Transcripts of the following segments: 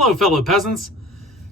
Hello, fellow peasants.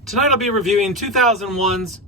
Tonight I'll be reviewing 2001's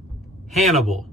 Hannibal.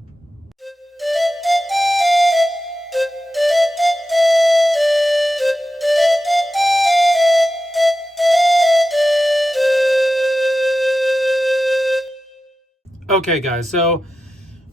Okay, guys, so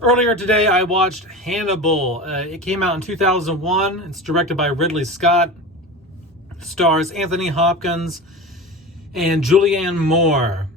earlier today I watched Hannibal. It came out in 2001. It's directed by Ridley Scott. Stars Anthony Hopkins and Julianne Moore.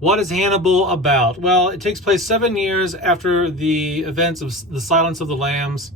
What is Hannibal about? Well, it takes place 7 years after the events of The Silence of the Lambs.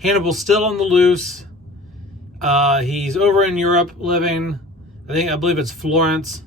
Hannibal's still on the loose. He's over in Europe living. I believe it's Florence.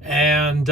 And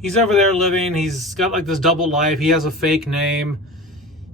he's over there living. He's got like this double life. He has a fake name.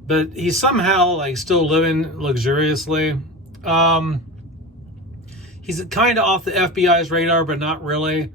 But he's somehow like still living luxuriously. He's kind of off the FBI's radar, but not really.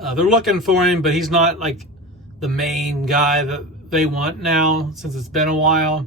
They're looking for him, but he's not like the main guy that they want now, since it's been a while.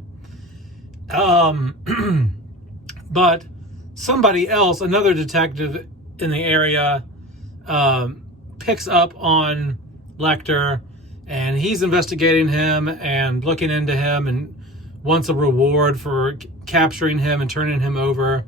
But somebody else, another detective in the area, picks up on Lecter, and he's investigating him and looking into him and wants a reward for capturing him and turning him over.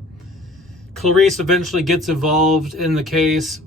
Clarice eventually gets involved in the case,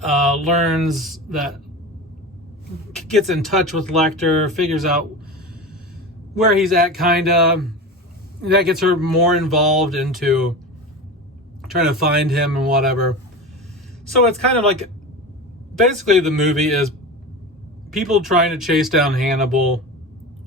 learns that, gets in touch with Lecter, figures out where he's at, kinda. That gets her more involved into trying to find him and whatever. So it's kind of like, basically the movie is people trying to chase down Hannibal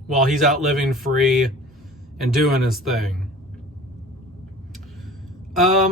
while he's out living free and doing his thing.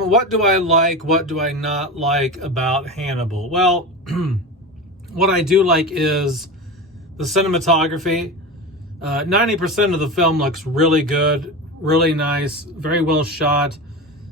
What do I like? What do I not like about Hannibal? Well, what I do like is the cinematography. 90% of the film looks really good, really nice, very well shot.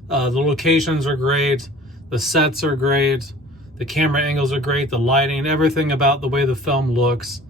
The locations are great. The sets are great. The camera angles are great. The lighting, everything about the way the film looks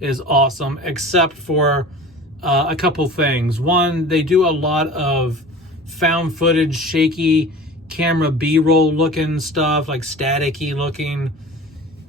is awesome, except for a couple things. One, they do a lot of found footage, shaky camera B-roll looking stuff, like staticky looking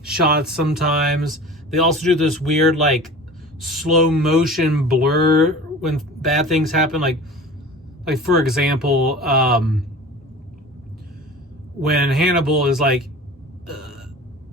shots sometimes. They also do this weird like slow motion blur when bad things happen, like for example, when Hannibal is like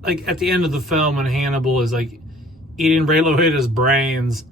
at the end of the film, when Hannibal is like eating Ray Liotta's brains,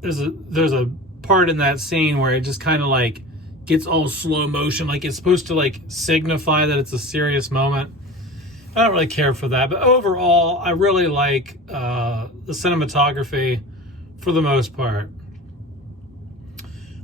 there's a part in that scene where it just kind of like gets all slow motion, like it's supposed to like signify that it's a serious moment. I don't really care for that, but overall I really like the cinematography for the most part.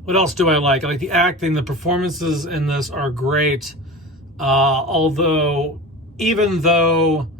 What else do I like? I like the acting. The performances in this are great, even though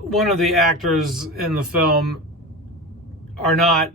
one of the actors in the film are not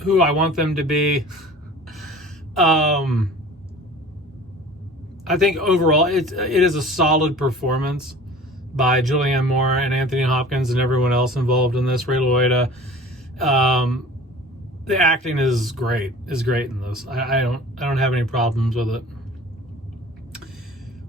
who I want them to be. I think overall it is a solid performance by Julianne Moore and Anthony Hopkins and everyone else involved in this. Ray Liotta. The acting is great in this. I don't have any problems with it.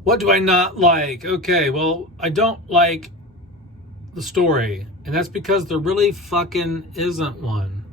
What do I not like? Okay, well, I don't like the story, and that's because there really fucking isn't one.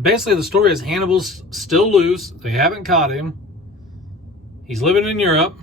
Basically, the story is Hannibal's still loose. They haven't caught him. He's living in Europe.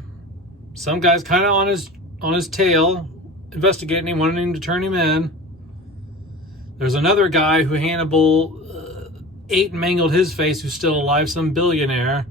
Some guy's kind of on his tail, investigating him, wanting him to turn him in. There's another guy who Hannibal ate and mangled his face, who's still alive, some billionaire.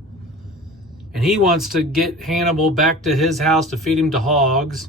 And he wants to get Hannibal back to his house to feed him to hogs.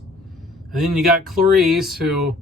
And then you got Clarice, who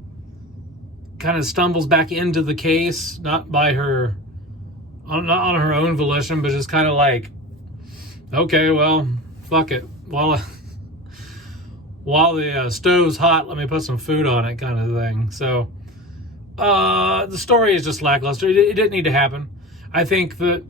kind of stumbles back into the case, not on her own volition, but just kind of like, okay, well, fuck it. While the stove's hot, let me put some food on it, kind of thing. So the story is just lackluster. It didn't need to happen. I think that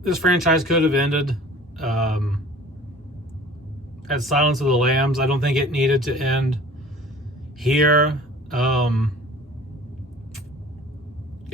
this franchise could have ended at Silence of the Lambs. I don't think it needed to end here.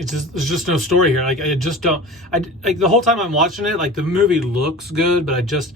there's just no story here. Like, I just don't. Like the whole time I'm watching it, like the movie looks good, but I just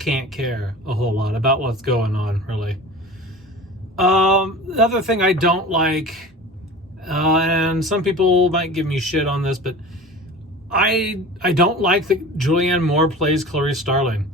can't care a whole lot about what's going on, really. The other thing I don't like, and some people might give me shit on this, but I don't like that Julianne Moore plays Clarice Starling.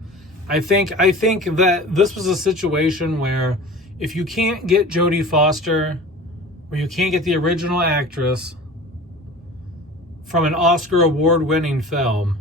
I think that this was a situation where if you can't get Jodie Foster, or you can't get the original actress from an Oscar award-winning film,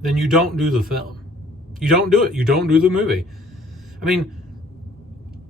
then you don't do the film. You don't do it. You don't do the movie. I mean,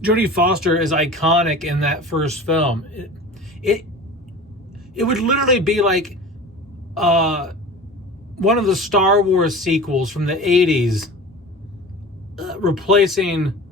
Jodie Foster is iconic in that first film. It would literally be like one of the Star Wars sequels from the 80s replacing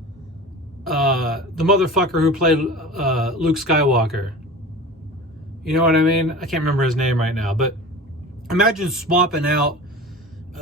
the motherfucker who played Luke Skywalker. You know what I mean? I can't remember his name right now, but imagine swapping out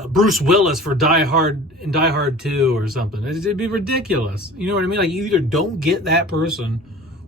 Bruce Willis for Die Hard in Die Hard 2 or something. It'd be ridiculous. You know what I mean? Like, you either don't get that person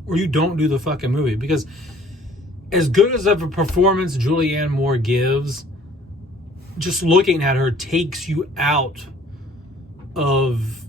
or you don't do the fucking movie. Because as good as of a performance Julianne Moore gives, just looking at her takes you out of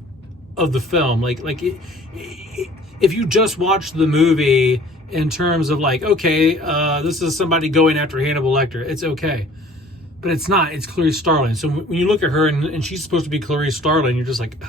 the film. Like if you just watch the movie in terms of like, okay, this is somebody going after Hannibal Lecter, it's okay. But it's not. It's Clarice Starling. So when you look at her and she's supposed to be Clarice Starling, you're just like,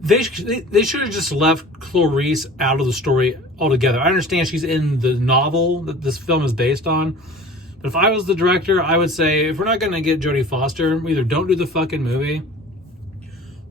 they should have just left Clarice out of the story altogether. I understand she's in the novel that this film is based on. But if I was the director, I would say, if we're not going to get Jodie Foster, we either don't do the fucking movie,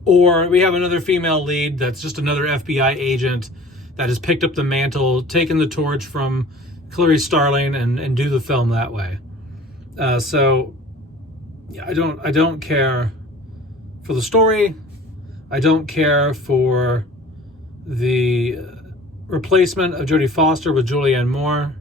or we have another female lead that's just another FBI agent that has picked up the mantle, taken the torch from Clarice Starling, and do the film that way. So yeah, I don't care for the story. I don't care for the replacement of Jodie Foster with Julianne Moore.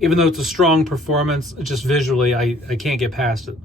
Even though it's a strong performance, just visually, I can't get past it.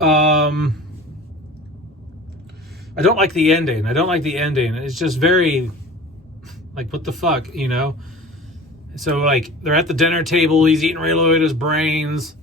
I don't like the ending. It's just very, like, what the fuck, you know? So, like, they're at the dinner table. He's eating Ray Liotta's brains.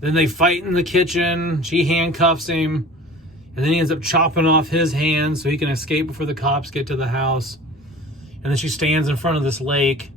Then they fight in the kitchen. She handcuffs him. And then he ends up chopping off his hands so he can escape before the cops get to the house. And then she stands in front of this lake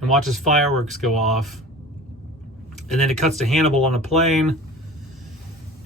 and watches fireworks go off. And then it cuts to Hannibal on a plane.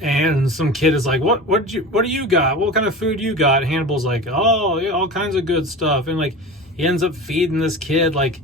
And some kid is like, what do you got? What kind of food you got? And Hannibal's like, oh, yeah, all kinds of good stuff. And, like, he ends up feeding this kid, like,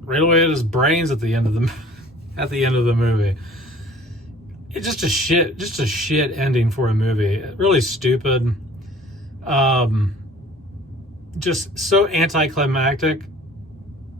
right away at his brains at the end of the movie. It's just a shit ending for a movie. Really stupid. Just so anticlimactic.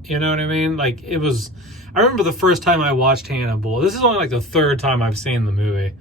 You know what I mean? Like, it was... I remember the first time I watched Hannibal. This is only, like, the third time I've seen the movie.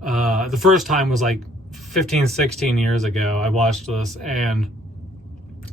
The first time was, like, 15, 16 years ago. I watched this, and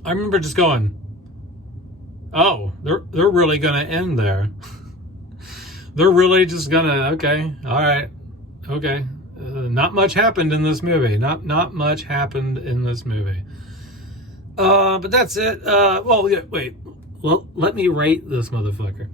I remember just going, oh, they're really going to end there. They're really just gonna, okay, all right, okay. Not much happened in this movie. Not much happened in this movie. But that's it. Well, yeah, wait. Well, let me rate this motherfucker.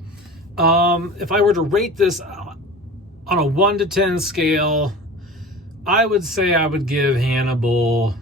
If I were to rate this on a 1 to 10 scale, I would say I would give Hannibal...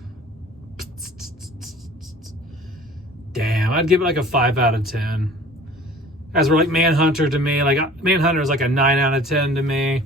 Damn, I'd give it like a 5 out of 10. As we're like Manhunter to me, like Manhunter is like a 9 out of 10 to me.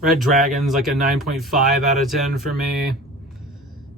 Red Dragon's like a 9.5 out of 10 for me.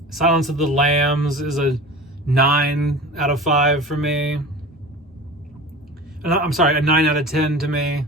Silence of the Lambs is a 9 out of 5 for me. I'm sorry, a 9 out of 10 to me.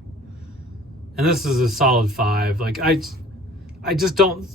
And this is a solid 5. Like, I just don't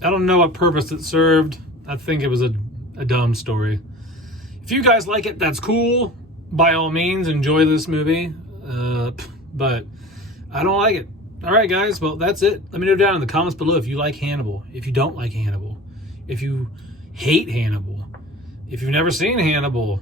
know what purpose it served. I think it was a dumb story. If you guys like it, that's cool. By all means, enjoy this movie. But I don't like it. All right, guys. Well, that's it. Let me know down in the comments below if you like Hannibal, if you don't like Hannibal, if you hate Hannibal, if you've never seen Hannibal,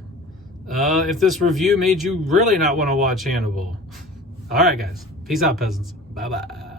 if this review made you really not want to watch Hannibal. All right, guys. Peace out, peasants. Bye-bye.